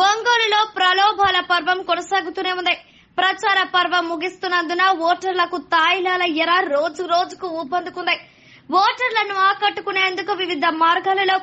ఒంగోలులో ప్రలోభాల పర్వం కొనసాగుతూనే ఉంది. ప్రచార పర్వం ముగిస్తున్నందున ఓటర్లకు తాయిలాల ఎర రోజు రోజుకు ఊపందుకుంది. ఓటర్లను ఆకట్టుకునేందుకు వివిధ మార్గాలలో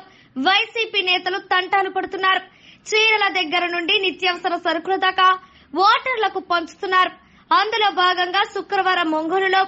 వైసీపీ నేతలు తంటాలు పడుతున్నారు. చీరల దగ్గర నుండి నిత్యావసర సరుకుల దాకా ఓటర్లకు పంచుతున్నారు. అందులో భాగంగా శుక్రవారం ఒంగోలులో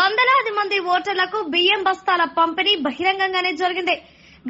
వందలాది మంది ఓటర్లకు బియ్యం బస్తాల పంపిణీ బహిరంగంగానే జరిగింది.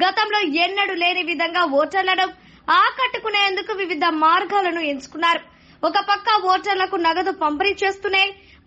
గతంలో ఎన్నడూ లేని విధంగా ఓటర్లను ఆకట్టుకునేందుకు వివిధ మార్గాలను ఎంచుకున్నారు. ఒక పక్క ఓటర్లకు నగదు పంపిణీ చేస్తూనే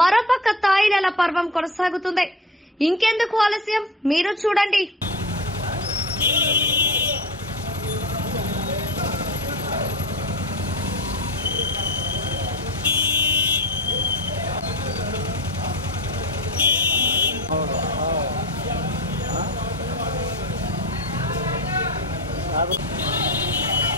మరోపక్క తాయిలాల పర్వం కొనసాగుతుంది. ఇంకెందుకు ఆలస్యం, మీరు చూడండి.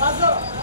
Vaso!